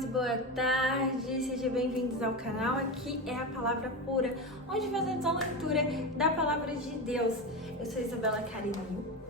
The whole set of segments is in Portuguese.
muito boa tarde, sejam bem-vindos ao canal. Aqui é a Palavra Pura, onde fazemos a leitura da Palavra de Deus. Eu sou Isabela Carinho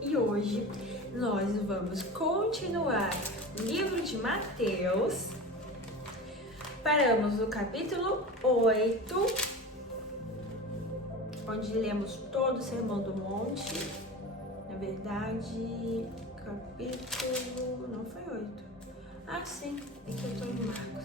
e hoje nós vamos continuar o livro de Mateus. Paramos no capítulo 8, onde lemos todo o Sermão do Monte. Na verdade, capítulo... não foi 8. Ah, sim, é que eu tô em Marcos.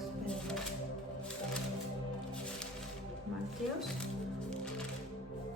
Mateus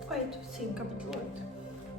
8, sim, capítulo 8.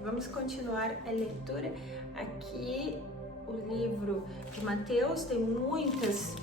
Vamos continuar a leitura. Aqui, o livro de Mateus tem muitas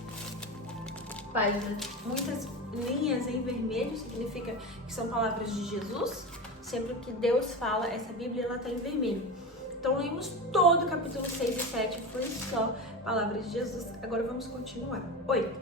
páginas, muitas linhas em vermelho, significa que são palavras de Jesus. Sempre que Deus fala, essa Bíblia ela tá em vermelho. Então, lemos todo o capítulo 6 e 7, foi só palavras de Jesus. Agora vamos continuar. 8.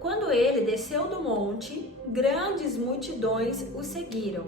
Quando ele desceu do monte, grandes multidões o seguiram.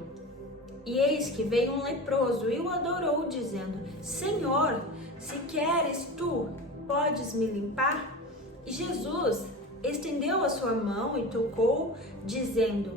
E eis que veio um leproso e o adorou, dizendo: Senhor, se queres tu, podes me limpar? E Jesus estendeu a sua mão e tocou, dizendo: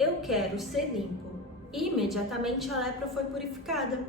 Eu quero ser limpo. E imediatamente a lepra foi purificada.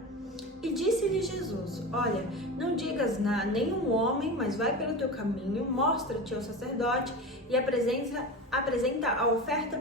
E disse-lhe Jesus: Olha, não digas a nenhum homem, mas vai pelo teu caminho, mostra-te ao sacerdote e apresenta a oferta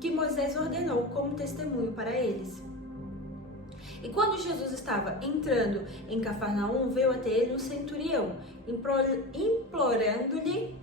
que Moisés ordenou como testemunho para eles. E quando Jesus estava entrando em Cafarnaum, veio até ele um centurião, implorando-lhe,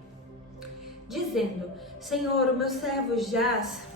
dizendo: Senhor, o meu servo jaz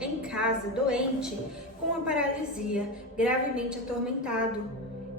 em casa, doente, com uma paralisia, gravemente atormentado.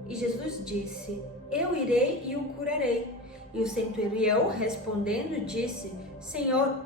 E Jesus disse: Eu irei e o curarei. E o centurião, respondendo, disse: Senhor,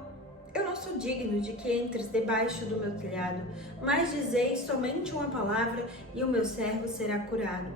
eu não sou digno de que entres debaixo do meu telhado, mas dizei somente uma palavra e o meu servo será curado.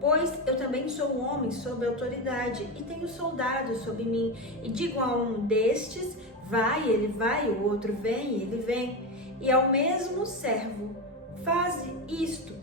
Pois eu também sou um homem sob autoridade e tenho soldados sob mim, e digo a um destes: vai, ele vai, o outro vem, ele vem. E ao mesmo servo, faze isto,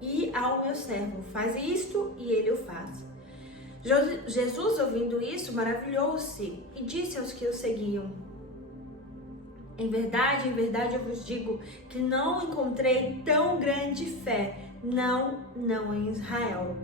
e ao meu servo, faz isto, e ele o faz. Jesus, ouvindo isso, maravilhou-se e disse aos que o seguiam: em verdade, eu vos digo que não encontrei tão grande fé, não em Israel.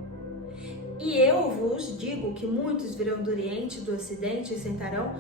E eu vos digo que muitos virão do Oriente e do Ocidente e sentarão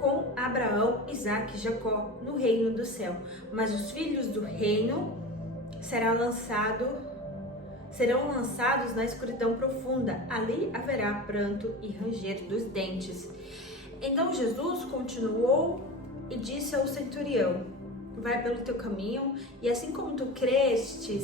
com Abraão, Isaque e Jacó no reino do céu. Mas os filhos do reino serão lançados na escuridão profunda. Ali haverá pranto e ranger dos dentes. Então Jesus continuou e disse ao centurião: vai pelo teu caminho, e assim como tu creste,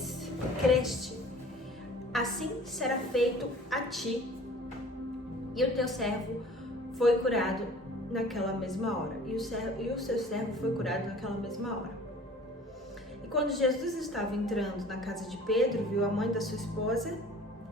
assim será feito a ti. E o teu servo foi curado naquela mesma hora. E o seu servo foi curado naquela mesma hora. E quando Jesus estava entrando na casa de Pedro, viu a mãe da sua esposa,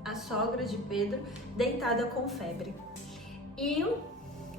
a sogra de Pedro, deitada com febre. E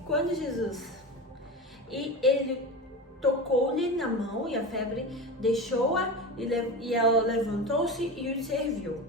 quando ele tocou-lhe na mão, e a febre deixou-a, e ela levantou-se e o serviu.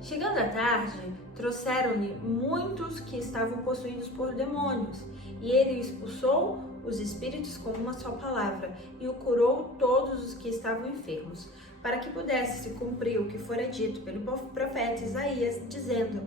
Chegando à tarde, trouxeram-lhe muitos que estavam possuídos por demônios, e ele expulsou os espíritos com uma só palavra, e o curou todos os que estavam enfermos, para que pudesse se cumprir o que fora dito pelo profeta Isaías, dizendo: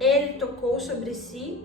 Ele tomou sobre si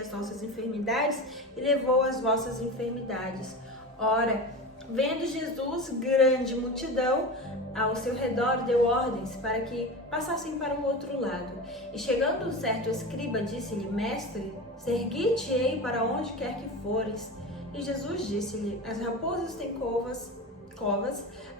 as nossas enfermidades e levou as vossas enfermidades. Ora, vendo Jesus grande multidão ao seu redor, deu ordens para que passassem para o outro lado. E chegando um certo escriba, disse-lhe: Mestre, ergue-te-ei para onde quer que fores. E Jesus disse-lhe: As raposas têm covas,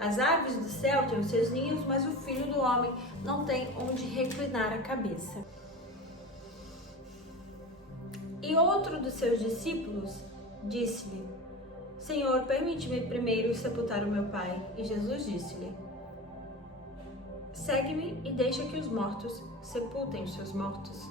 as aves do céu têm os seus ninhos, mas o Filho do Homem não tem onde reclinar a cabeça. E outro dos seus discípulos disse-lhe: Senhor, permite-me primeiro sepultar o meu pai. E Jesus disse-lhe: Segue-me e deixa que os mortos sepultem os seus mortos.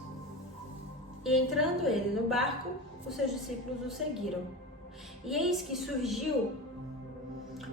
E entrando ele no barco, os seus discípulos o seguiram. E eis que surgiu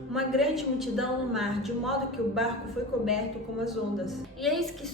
uma grande multidão no mar, de modo que o barco foi coberto com as ondas. E eis que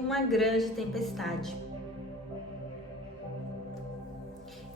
uma grande tempestade.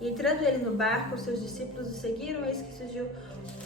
E entrando ele no barco, os seus discípulos o seguiram, eis que surgiu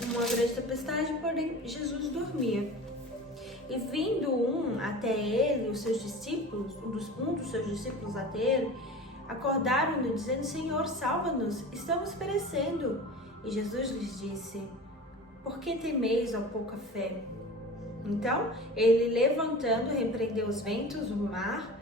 uma grande tempestade, porém Jesus dormia. E vindo até ele, os seus discípulos, um dos seus discípulos até ele, acordaram-no, dizendo: Senhor, salva-nos, estamos perecendo. E Jesus lhes disse: por que temeis, ó pouca fé? Então, ele levantando, repreendeu os ventos, o mar,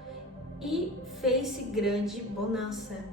e fez-se grande bonança.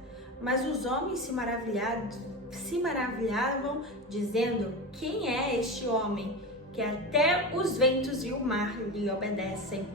Mas os homens se maravilhavam, dizendo: quem é este homem, que até os ventos e o mar lhe obedecem?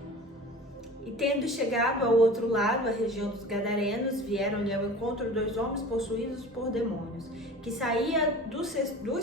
E tendo chegado ao outro lado, a região dos Gadarenos, vieram-lhe ao encontro 2 homens possuídos por demônios, que saíam dos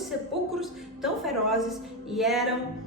sepulcros tão ferozes e eram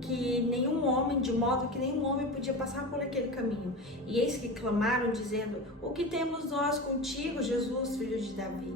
que nenhum homem, de modo que nenhum homem podia passar por aquele caminho. E eis que clamaram, dizendo: o que temos nós contigo, Jesus, filho de Davi?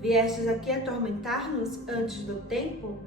Viestes aqui atormentar-nos antes do tempo?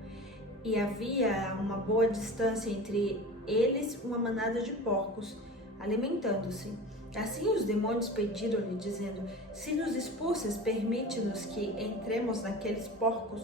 E havia uma boa distância entre eles uma manada de porcos, alimentando-se. Assim os demônios pediram-lhe, dizendo: se nos expulsas, permite-nos que entremos naqueles porcos.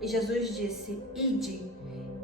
E Jesus disse: ide.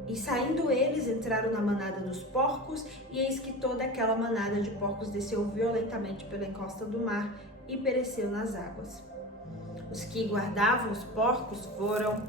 E saindo eles, entraram na manada dos porcos, e eis que toda aquela manada de porcos desceu violentamente pela encosta do mar e pereceu nas águas. Os que guardavam os porcos foram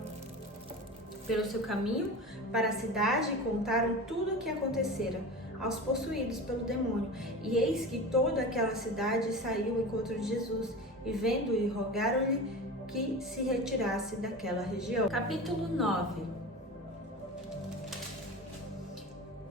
pelo seu caminho para a cidade e contaram tudo o que acontecera aos possuídos pelo demônio. E eis que toda aquela cidade saiu ao encontro de Jesus, e vendo-o, rogaram-lhe que se retirasse daquela região. Capítulo 9.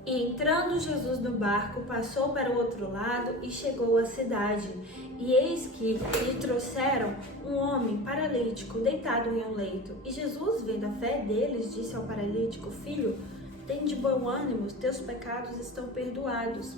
E entrando Jesus no barco, passou para o outro lado e chegou à cidade. E eis que lhe trouxeram um homem paralítico deitado em um leito. E Jesus, vendo a fé deles, disse ao paralítico: filho, tem de bom ânimo, teus pecados estão perdoados.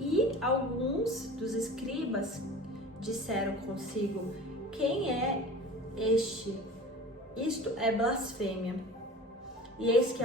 E alguns dos escribas disseram consigo: quem é este? Isto é blasfêmia. E eis que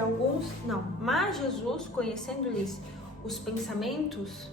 mas Jesus, conhecendo-lhes os pensamentos,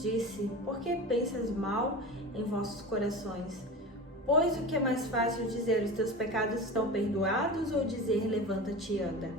disse: por que pensas mal em vossos corações? Pois o que é mais fácil dizer: os teus pecados estão perdoados, ou dizer: levanta-te e anda?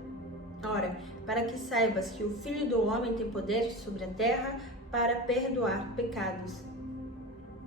Ora, para que saibas que o Filho do Homem tem poder sobre a terra para perdoar pecados.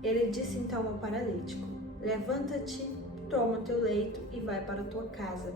Ele disse então ao paralítico: levanta-te, toma o teu leito e vai para a tua casa.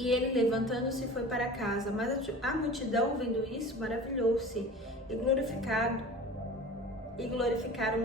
E ele, levantando-se, foi para casa. Mas a multidão, vendo isso, maravilhou-se e glorificaram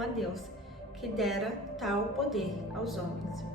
a Deus, que dera tal poder aos homens.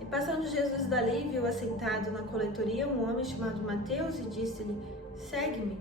E passando Jesus dali, viu assentado na coletoria um homem chamado Mateus e disse-lhe: segue-me.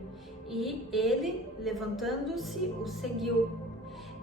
E ele, levantando-se, o seguiu.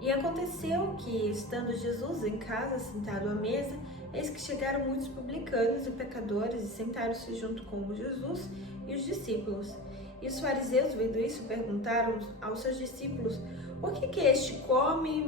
E aconteceu que, estando Jesus em casa, sentado à mesa, eis que chegaram muitos publicanos e pecadores e sentaram-se junto com Jesus e os discípulos. E os fariseus, vendo isso, perguntaram aos seus discípulos: por que este come,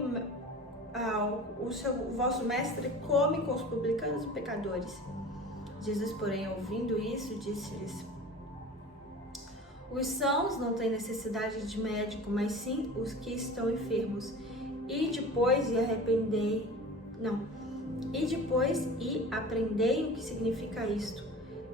o vosso mestre come com os publicanos e pecadores? Jesus, porém, ouvindo isso, disse-lhes: os sãos não têm necessidade de médico, mas sim os que estão enfermos. E depois aprendei o que significa isto.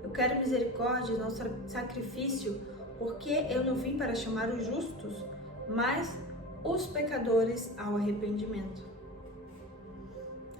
Eu quero misericórdia e não sacrifício, porque eu não vim para chamar os justos, mas os pecadores ao arrependimento.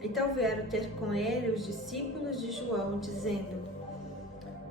Então vieram ter com ele os discípulos de João, dizendo: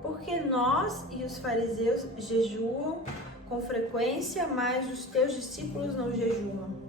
porque nós e os fariseus jejuam com frequência, mas os teus discípulos não jejuam.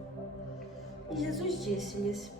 E Jesus disse-lhes: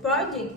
Podem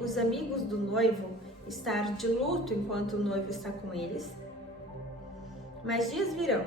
os amigos do noivo estar de luto enquanto o noivo está com eles? Mas dias virão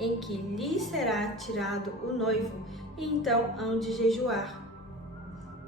em que lhe será tirado o noivo, e então hão de jejuar.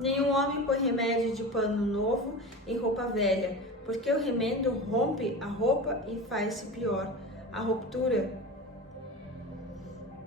Nenhum homem põe remédio de pano novo em roupa velha, porque o remendo rompe a roupa e faz-se pior a ruptura.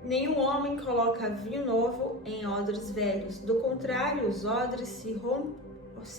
Nenhum homem coloca vinho novo em odres velhos. Do contrário, os odres se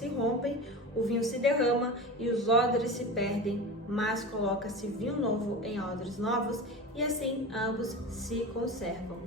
rompem, o vinho se derrama e os odres se perdem. Mas coloca-se vinho novo em odres novos e assim ambos se conservam.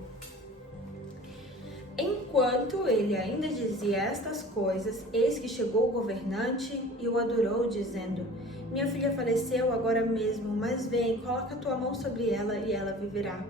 Enquanto ele ainda dizia estas coisas, eis que chegou o governante e o adorou, dizendo: minha filha faleceu agora mesmo, mas vem, coloca a tua mão sobre ela e ela viverá.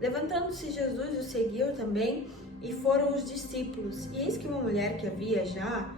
Levantando-se, Jesus o seguiu também, e foram os discípulos. E eis que uma mulher que havia já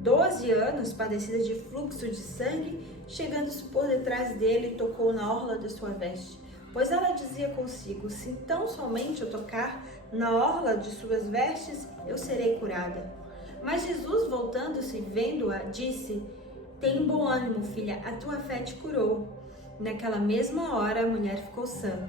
12 anos, padecida de fluxo de sangue, chegando-se por detrás dele, tocou na orla da sua veste. Pois ela dizia consigo: se tão somente eu tocar na orla de suas vestes, eu serei curada. Mas Jesus, voltando-se, vendo-a, disse: tem bom ânimo, filha, a tua fé te curou. Naquela mesma hora, a mulher ficou sã.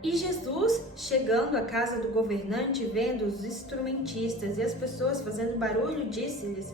E Jesus, chegando à casa do governante, vendo os instrumentistas e as pessoas fazendo barulho, disse-lhes: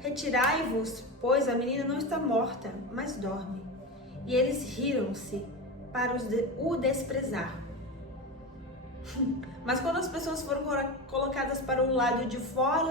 retirai-vos, pois a menina não está morta, mas dorme. E eles riram-se para o desprezar. Mas quando as pessoas foram colocadas para o lado de fora,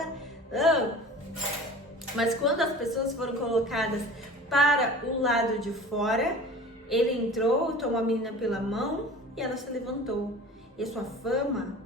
ele entrou, tomou a menina pela mão e ela se levantou. E a sua fama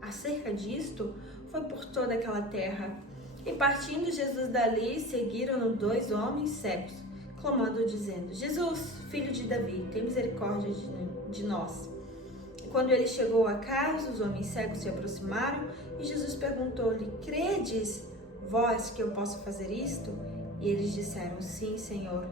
acerca disto foi por toda aquela terra. E partindo Jesus dali, seguiram-no 2 homens cegos, clamando, dizendo: Jesus, filho de Davi, tem misericórdia de nós. E quando ele chegou à casa, os homens cegos se aproximaram e Jesus perguntou-lhe: credes vós que eu posso fazer isto? E eles disseram: sim, Senhor.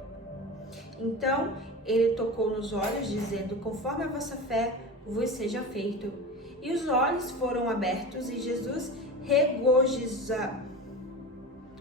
Então ele tocou nos olhos, dizendo: conforme a vossa fé vos seja feito. E os olhos foram abertos e Jesus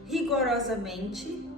rigorosamente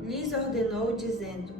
lhes ordenou, dizendo: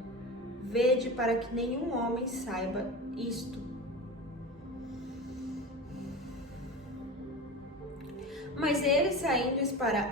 vede para que nenhum homem saiba isto. Mas eles, saindo,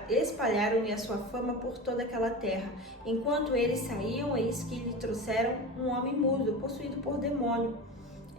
espalharam-lhe a sua fama por toda aquela terra. Enquanto eles saíam, eis que lhe trouxeram um homem mudo, possuído por demônio.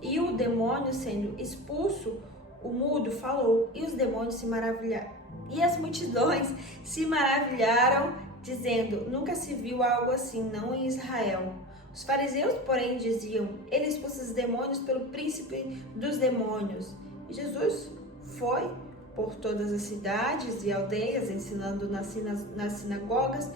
E o demônio, sendo expulso, o mudo falou, e os demônios se maravilharam. E as multidões se maravilharam, dizendo: nunca se viu algo assim, não em Israel. Os fariseus, porém, diziam: ele expulsa os demônios pelo príncipe dos demônios. E Jesus foi por todas as cidades e aldeias, ensinando nas sinagogas,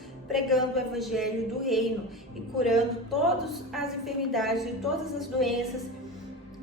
pregando o evangelho do reino e curando todas as enfermidades e todas as doenças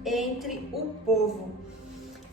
entre o povo.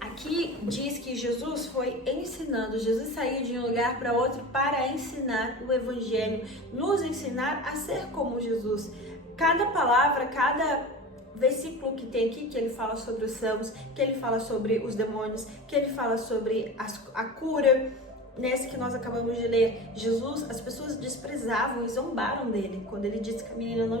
Aqui diz que Jesus foi ensinando, Jesus saiu de um lugar para outro para ensinar o evangelho, nos ensinar a ser como Jesus. Cada palavra, cada versículo que tem aqui, que ele fala sobre os salmos, que ele fala sobre os demônios, que ele fala sobre a cura, nesse que nós acabamos de ler, Jesus, as pessoas desprezavam e zombaram dele, quando ele disse que a menina não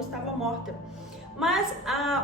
estava morta. Mas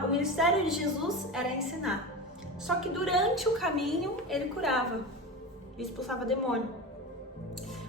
o ministério de Jesus era ensinar. Só que durante o caminho, ele curava e expulsava demônio.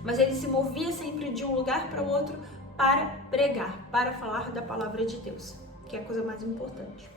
Mas ele se movia sempre de um lugar para o outro para pregar, para falar da palavra de Deus, que é a coisa mais importante.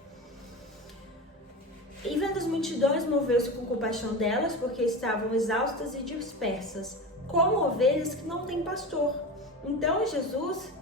E vendo as multidões, moveu-se com compaixão delas, porque estavam exaustas e dispersas, como ovelhas que não têm pastor. Então Jesus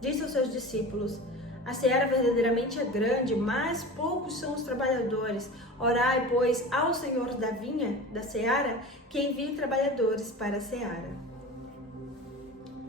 disse aos seus discípulos: a seara verdadeiramente é grande, mas poucos são os trabalhadores. Orai, pois, ao Senhor da vinha, da seara, que envie trabalhadores para a seara.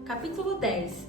Capítulo 10.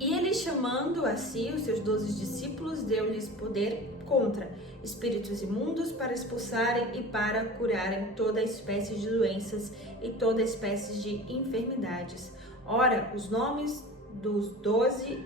E ele, chamando a si os seus 12 discípulos, deu-lhes poder contra espíritos imundos para expulsarem e para curarem toda espécie de doenças e toda espécie de enfermidades. Ora, os nomes dos 12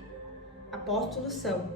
apóstolos são: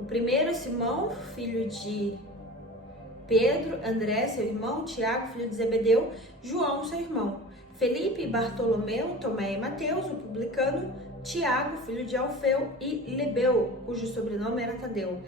o primeiro, Simão, filho de Pedro, André, seu irmão, Tiago, filho de Zebedeu, João, seu irmão, Felipe, Bartolomeu, Tomé e Mateus, o publicano, Tiago, filho de Alfeu, e Lebeu, cujo sobrenome era Tadeu,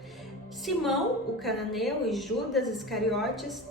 Simão, o cananeu, e Judas Iscariotes,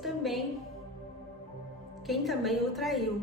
quem também o traiu.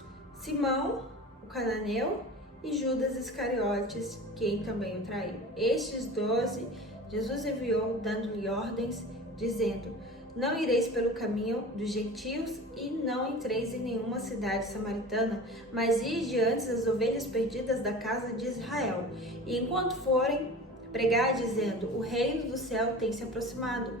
Simão, o cananeu, e Judas Iscariotes, quem também o traiu. Estes 12 Jesus enviou, dando-lhe ordens, dizendo: Não ireis pelo caminho dos gentios e não entreis em nenhuma cidade samaritana, mas ide antes as ovelhas perdidas da casa de Israel. E enquanto forem, pregai dizendo: o reino do céu tem se aproximado.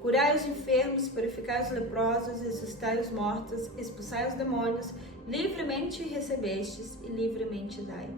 Curai os enfermos, purificai os leprosos, ressuscitai os mortos, expulsai os demônios. Livremente recebestes e livremente dai.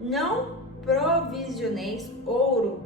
Não provisioneis ouro,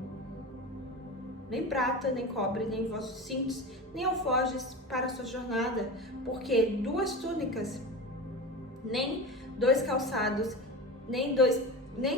nem prata, nem cobre, nem vossos cintos, nem alforjes para a sua jornada, porque 2 túnicas, nem 2 calçados, nem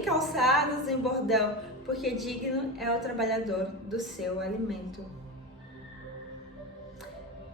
calçados em bordão, porque digno é o trabalhador do seu alimento.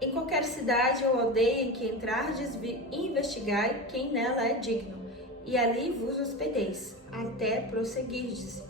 Em qualquer cidade ou aldeia em que entrardes, investigai quem nela é digno, e ali vos hospedeis, até prosseguirdes.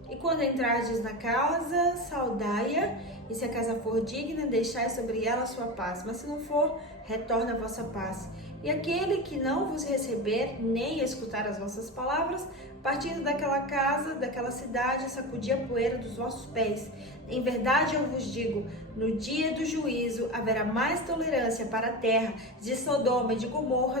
E quando entrardes na casa, saudai-a, e se a casa for digna, deixai sobre ela a sua paz. Mas se não for, retorna a vossa paz. E aquele que não vos receber, nem escutar as vossas palavras, partindo daquela casa, daquela cidade, sacudi a poeira dos vossos pés. Em verdade eu vos digo, no dia do juízo haverá mais tolerância para a terra de Sodoma e de Gomorra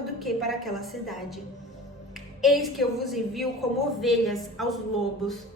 do que para aquela cidade. Eis que eu vos envio como ovelhas aos lobos.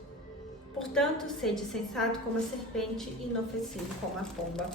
Portanto, sede sensato como a serpente e inofensivo como a pomba.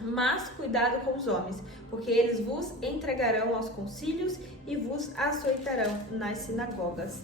Mas cuidado com os homens, porque eles vos entregarão aos concílios e vos açoitarão nas sinagogas.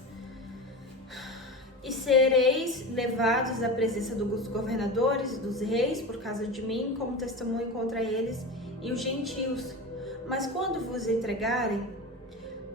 E sereis levados à presença dos governadores e dos reis por causa de mim, como testemunho contra eles e os gentios. Mas quando vos entregarem,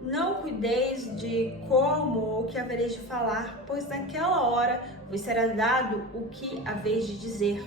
não cuideis de como ou o que havereis de falar, pois naquela hora vos será dado o que haveis de dizer.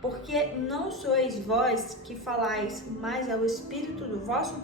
Porque não sois vós que falais, mas é o Espírito do vosso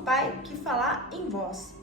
Pai que falar em vós.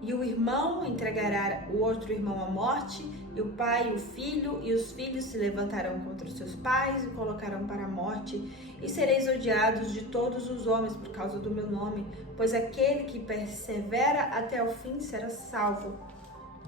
E o irmão entregará o outro irmão à morte, e o pai o filho, e os filhos se levantarão contra os seus pais e colocarão para a morte. E sereis odiados de todos os homens por causa do meu nome, pois aquele que persevera até o fim será salvo.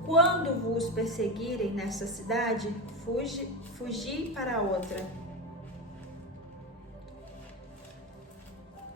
Quando vos perseguirem nesta cidade, fugi para outra.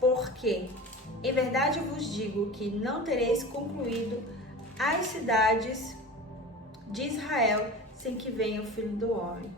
Porque, em verdade eu vos digo que não tereis concluído as cidades de Israel sem que venha o Filho do Homem.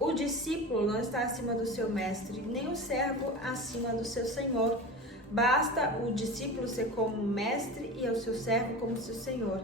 O discípulo não está acima do seu mestre, nem o servo acima do seu senhor. Basta o discípulo ser como mestre e o seu servo como seu senhor.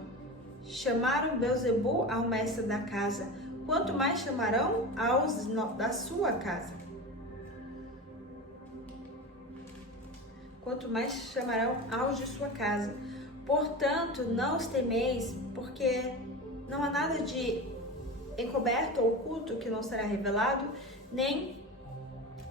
Chamaram Beelzebu ao mestre da casa, quanto mais chamarão aos da sua casa. Quanto mais chamarão aos de sua casa. Portanto, não os temeis, porque não há nada de encoberto ou oculto que não será revelado, nem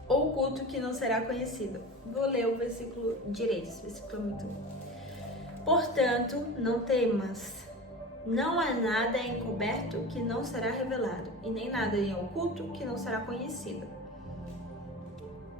oculto que não será conhecido. Vou ler o versículo direito, esse versículo é muito bom. Portanto, não temas, não há nada encoberto que não será revelado, e nem nada em oculto que não será conhecido.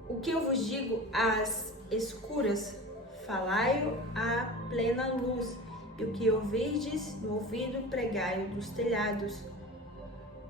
O que eu vos digo às escuras, falai-o à plena luz, e o que ouvirdes no ouvido, pregai-o dos telhados.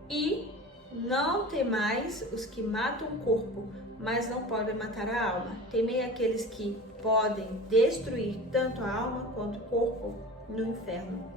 E não temais os que matam o corpo, mas não podem matar a alma. Temei aqueles que podem destruir tanto a alma quanto o corpo no inferno.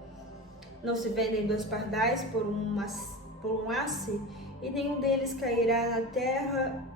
Não se vendem 2 pardais por um asse, e nenhum deles cairá na terra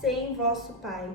sem vosso Pai.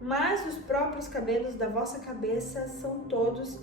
Mas os próprios cabelos da vossa cabeça são todos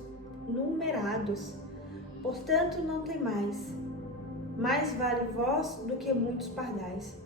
numerados. Portanto, não temais. Mais vale vós do que muitos pardais.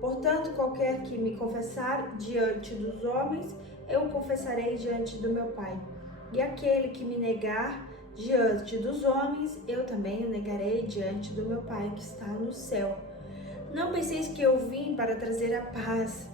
Portanto, qualquer que me confessar diante dos homens, eu o confessarei diante do meu Pai. E aquele que me negar diante dos homens, eu também o negarei diante do meu Pai que está no céu. Não penseis que eu vim para trazer a paz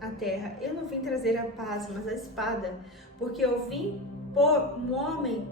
à terra. Eu não vim trazer a paz, mas a espada. Porque eu vim pôr um homem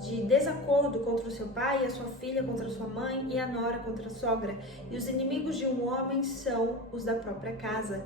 de desacordo contra o seu pai, e a sua filha contra a sua mãe, e a nora contra a sogra. E os inimigos de um homem são os da própria casa.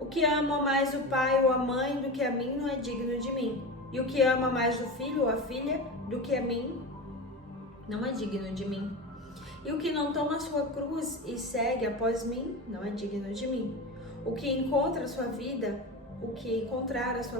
O que ama mais o pai ou a mãe do que a mim não é digno de mim. E o que ama mais o filho ou a filha do que a mim não é digno de mim. E o que não toma a sua cruz e segue após mim, não é digno de mim. O que encontrar a sua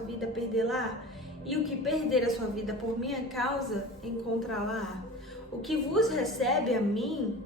vida, perdê-la. E o que perder a sua vida por minha causa, encontrá-la. O que vos recebe a mim,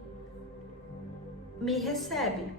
me recebe.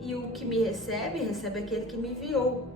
E o que me recebe, recebe aquele que me enviou.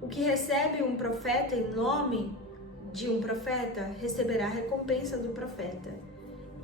O que recebe um profeta em nome de um profeta, receberá a recompensa do profeta.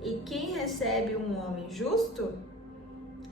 E quem recebe um homem justo,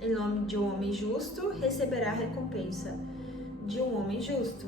em nome de um homem justo, receberá a recompensa de um homem justo.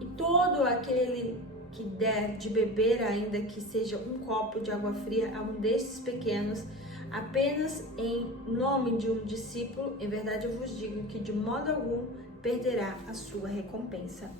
E todo aquele que der de beber, ainda que seja um copo de água fria, a um destes pequenos, apenas em nome de um discípulo, em verdade eu vos digo que de modo algum perderá a sua recompensa.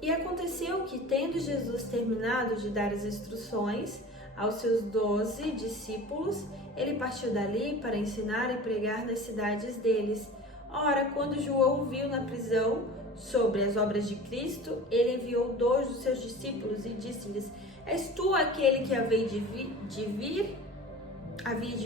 E aconteceu que, tendo Jesus terminado de dar as instruções aos seus 12 discípulos, ele partiu dali para ensinar e pregar nas cidades deles. Ora, quando João viu na prisão sobre as obras de Cristo, ele enviou 2 dos seus discípulos e disse-lhes: És tu aquele que havia de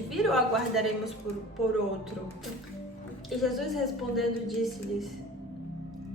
vir ou aguardaremos por outro? E Jesus respondendo disse-lhes: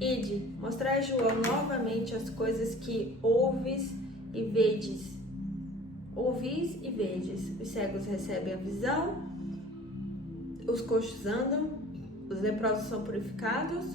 Ide, mostrai a João novamente as coisas que ouvis e vedes. Ouvis e vedes. Os cegos recebem a visão, os coxos andam, os leprosos são purificados,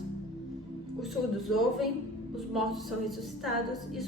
os surdos ouvem, os mortos são ressuscitados e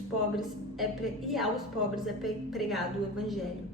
aos pobres é pregado o evangelho.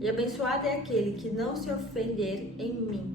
E abençoado é aquele que não se ofender em mim.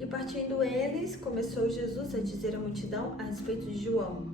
E partindo eles, começou Jesus a dizer à multidão a respeito de João: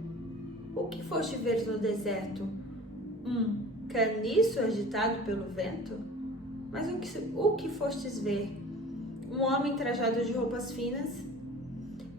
O que foste ver no deserto? Caniço agitado pelo vento? Mas o que fostes ver? Um homem trajado de roupas finas?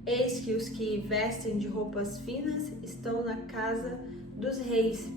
Eis que os que vestem de roupas finas estão na casa dos reis.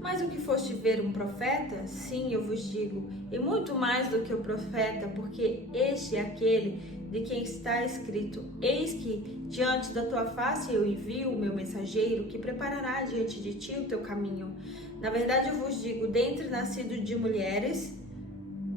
Mas o que foste ver um profeta? Sim, eu vos digo, e muito mais do que o profeta, porque este é aquele de quem está escrito: Eis que diante da tua face eu envio o meu mensageiro, que preparará diante de ti o teu caminho. Na verdade eu vos digo, dentre nascidos de mulheres,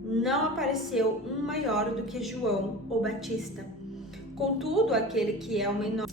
não apareceu um maior do que João, o Batista. Contudo, aquele que é o menor...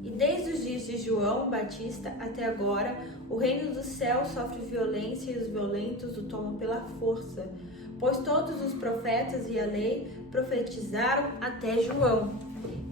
E desde os dias de João Batista até agora, o reino do céu sofre violência e os violentos o tomam pela força. Pois todos os profetas e a lei profetizaram até João.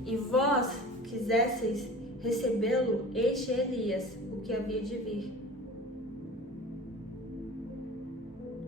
E vós quisesseis recebê-lo, este é Elias, o que havia de vir.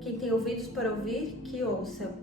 Quem tem ouvidos para ouvir, que ouça.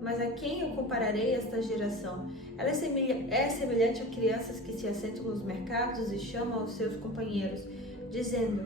Mas a quem eu compararei esta geração? Ela é semelhante a crianças que se assentam nos mercados e chamam os seus companheiros, dizendo: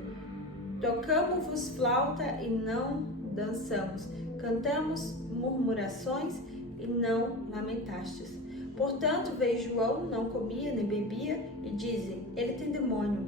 Tocamo-vos flauta e não dançamos, cantamos murmurações e não lamentastes. Portanto, veio João, não comia nem bebia, e dizem: Ele tem demônio.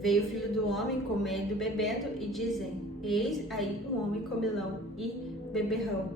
Veio o Filho do Homem comendo e bebendo, e dizem: Eis aí um homem comilão e beberrão,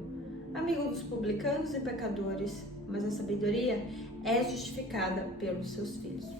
amigo dos publicanos e pecadores, mas a sabedoria é justificada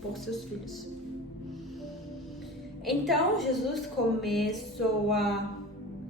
por seus filhos. Então Jesus começou a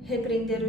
repreender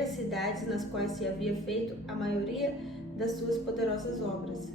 as cidades nas quais se havia feito a maioria das suas poderosas obras,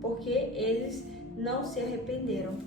porque eles não se arrependeram.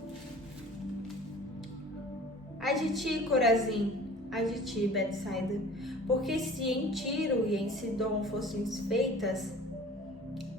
Ai de ti, Corazim! Ai de ti, Betsaida! Porque se em Tiro e em Sidom fossem feitas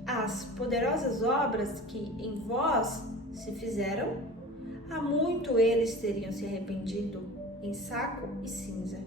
as poderosas obras que em vós se fizeram, há muito eles teriam se arrependido em saco e cinza.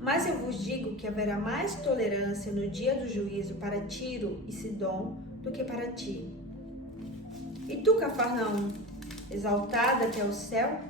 Mas eu vos digo que haverá mais tolerância no dia do juízo para Tiro e Sidom do que para ti. E tu, Cafarnaum, exaltada até o céu,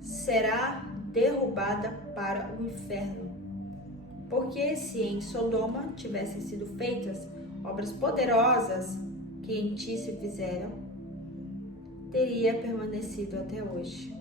será derrubada para o inferno. Porque se em Sodoma tivessem sido feitas obras poderosas que em ti se fizeram, teria permanecido até hoje.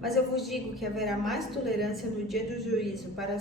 Mas eu vos digo que haverá mais tolerância no dia do juízo para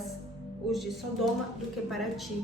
os de Sodoma do que para ti.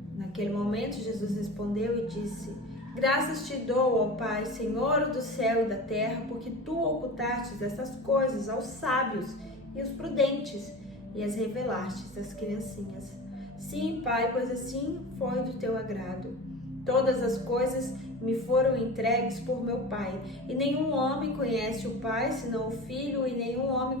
Naquele momento, Jesus respondeu e disse: Graças te dou, ó Pai, Senhor do céu e da terra, porque tu ocultastes essas coisas aos sábios e aos prudentes e as revelastes às criancinhas. Sim, Pai, pois assim foi do teu agrado. Todas as coisas me foram entregues por meu Pai, e nenhum homem conhece o Pai senão o Filho, e nenhum homem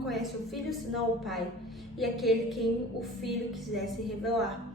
conhece o Filho senão o Pai, e aquele quem o Filho quisesse revelar.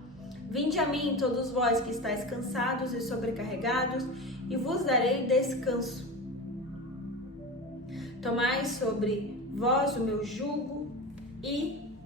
Vinde a mim, todos vós que estáis cansados e sobrecarregados, e vos darei descanso. Tomai sobre vós o meu jugo e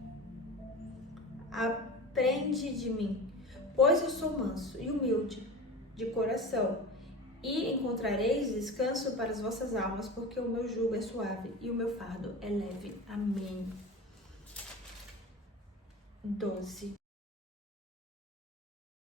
aprende de mim, pois eu sou manso e humilde de coração, e encontrareis descanso para as vossas almas, porque o meu jugo é suave e o meu fardo é leve. Amém. 12.